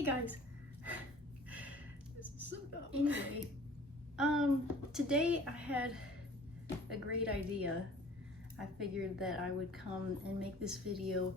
Hey guys. This is so dumb. Anyway, today I had a great idea. I figured that I would come and make this video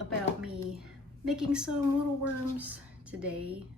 about me making some little worms today.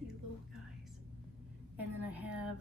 These little guys. And then I have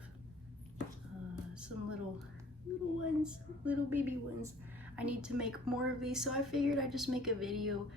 some little ones, little baby ones. I need to make more of these, so I figured I'd just make a video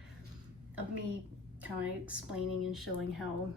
of me kind of explaining and showing how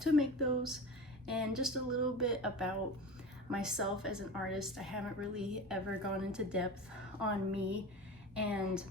to make those, and just a little bit about myself as an artist. I haven't really ever gone into depth on me, and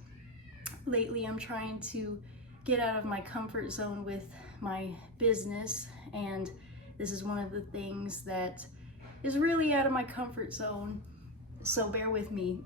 lately I'm trying to get out of my comfort zone with my business, and this is one of the things that is really out of my comfort zone, so bear with me.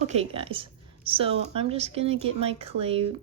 Okay guys, so I'm just gonna get my clay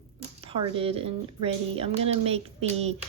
parted and ready. I'm gonna make the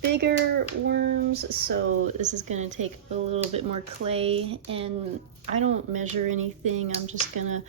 bigger worms, so this is gonna take a little bit more clay, and I don't measure anything. I'm just gonna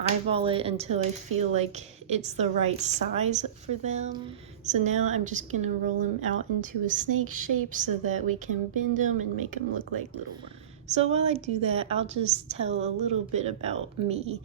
eyeball it until I feel like it's the right size for them. So now I'm just gonna roll them out into a snake shape so that we can bend them and make them look like little worms. So while I do that, I'll just tell a little bit about me.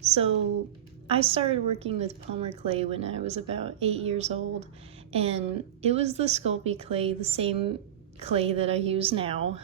So I started working with Palmer clay when I was about 8 years old, and it was the Sculpey clay, the same clay that I use now.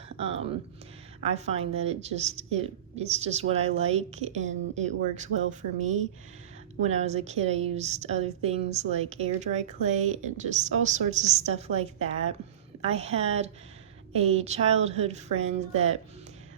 I find that it's just what I like, and it works well for me. When I was a kid, I used other things like air dry clay and just all sorts of stuff like that. I had a childhood friend that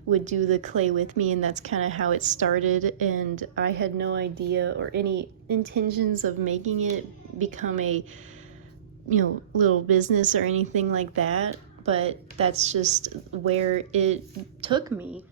would do the clay with me, and that's kind of how it started, and I had no idea or any intentions of making it become a little business or anything like that, but that's just where it took me.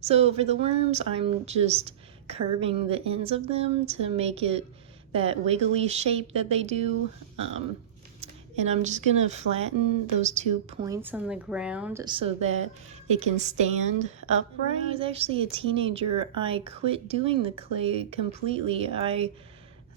So for the worms, I'm just curving the ends of them to make it that wiggly shape that they do. And I'm just gonna flatten those 2 points on the ground so that it can stand upright. When I was actually a teenager, I quit doing the clay completely. I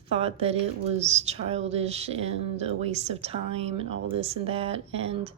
thought that it was childish and a waste of time and all this and that, and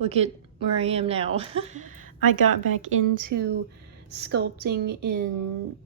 look at where I am now. I got back into sculpting in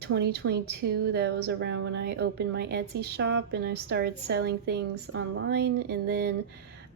2022. That was around when I opened my Etsy shop and I started selling things online, and then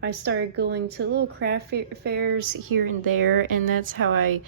I started going to little craft fairs here and there, and that's how I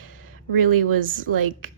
really was like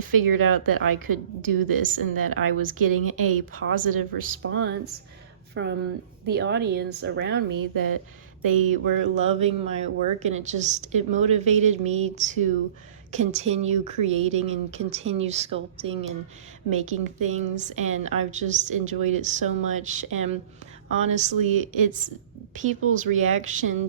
figured out that I could do this and that I was getting a positive response from the audience around me, that they were loving my work, and it motivated me to continue creating and continue sculpting and making things, and I've just enjoyed it so much. And honestly, it's people's reaction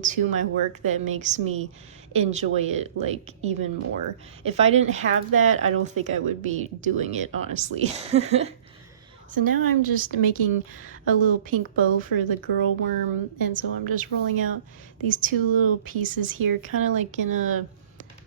to my work that makes me enjoy it like even more. If I didn't have that, I don't think I would be doing it, honestly. So now I'm just making a little pink bow for the girl worm, and so I'm just rolling out these 2 little pieces here, kind of like in a,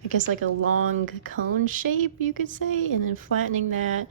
I guess like a long cone shape, you could say, and then flattening that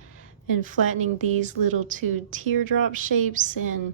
and flattening these little 2 teardrop shapes and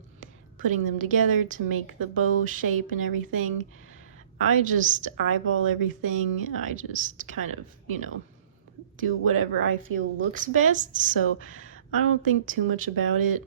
putting them together to make the bow shape and everything. I just eyeball everything. I just kind of, do whatever I feel looks best, so I don't think too much about it.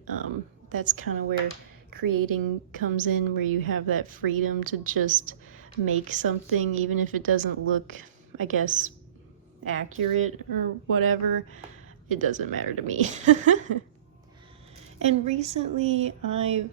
That's kind of where creating comes in, where you have that freedom to just make something, even if it doesn't look, I guess, accurate or whatever. It doesn't matter to me. And recently I've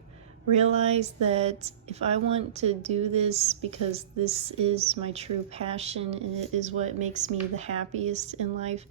realized that if I want to do this, because this is my true passion and it is what makes me the happiest in life,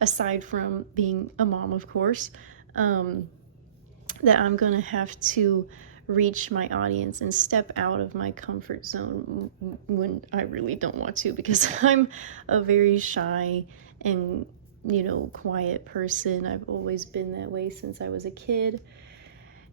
aside from being a mom, of course, that I'm gonna have to reach my audience and step out of my comfort zone when I really don't want to, because I'm a very shy and quiet person. I've always been that way since I was a kid.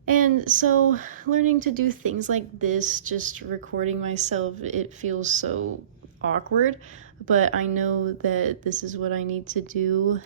And so learning to do things like this, just recording myself, it feels so awkward, but I know that this is what I need to do.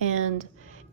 And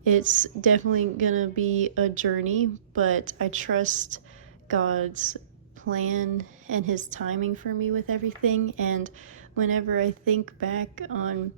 It's definitely gonna be a journey, but I trust God's plan and his timing for me with everything. And whenever I think back on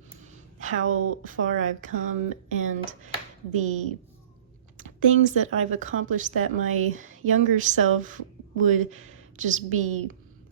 how far I've come and the things that I've accomplished that my younger self would just be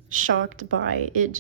shocked by, it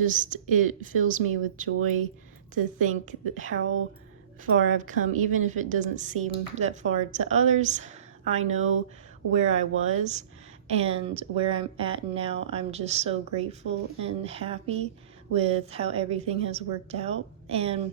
fills me with joy to think how far I've come. Even if it doesn't seem that far to others, I know where I was and where I'm at now. I'm just so grateful and happy with how everything has worked out, and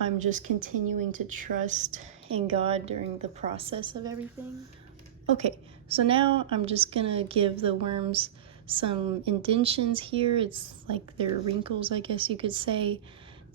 I'm just continuing to trust in God during the process of everything. Okay, so now I'm just gonna give the worms some indentions here. It's like they're wrinkles, I guess you could say,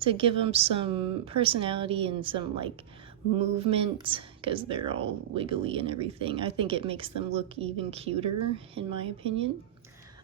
to give them some personality and some like movement, because they're all wiggly and everything. I think it makes them look even cuter, in my opinion.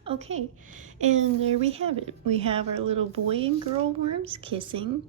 Okay, and there we have it. We have our little boy and girl worms kissing.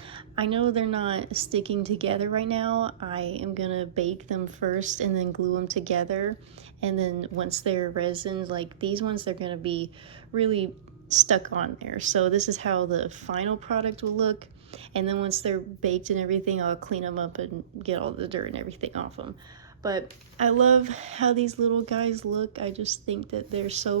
I know they're not sticking together right now. I am gonna bake them first and then glue them together. And then once they're resin, like these ones, they're gonna be really stuck on there. So this is how the final product will look. And then once they're baked and everything, I'll clean them up and get all the dirt and everything off them. But I love how these little guys look. I just think that they're so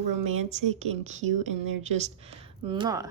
romantic and cute, and they're just mwah.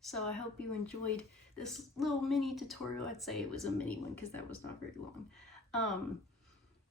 So I hope you enjoyed this little mini tutorial. I'd say it was a mini one because that was not very long.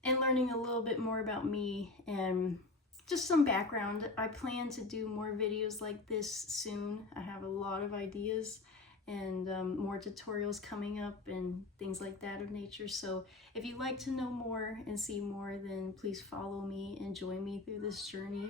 And learning a little bit more about me and just some background. I plan to do more videos like this soon. I have a lot of ideas and more tutorials coming up and things like that of nature. So if you'd like to know more and see more, then please follow me and join me through this journey.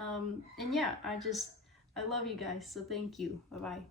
And yeah, I love you guys, so thank you. Bye-bye.